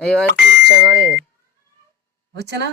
এবার কি ইচ্ছা করে হচ্ছে না?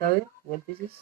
তবে বলতেছিস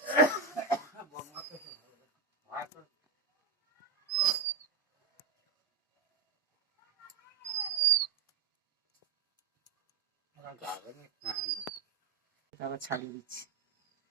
আবার ছাড়িয়ে দিচ্ছি।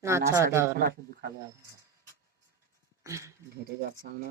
না ছাড়াতে হবে না, শুধু খাবে ঘেটে যাচ্ছে আমরা।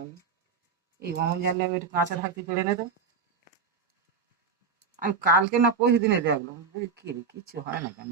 এই গরম জানলে আমি একটু কাঁচা থাকতে পেরে নে তো। আমি কালকে না পরশু দিনে দেখলাম, কি রে কিছু হয় না কেন?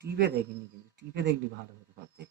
টিপে দেখিনি, কিন্তু টিপে দেখলি ভালো হতো।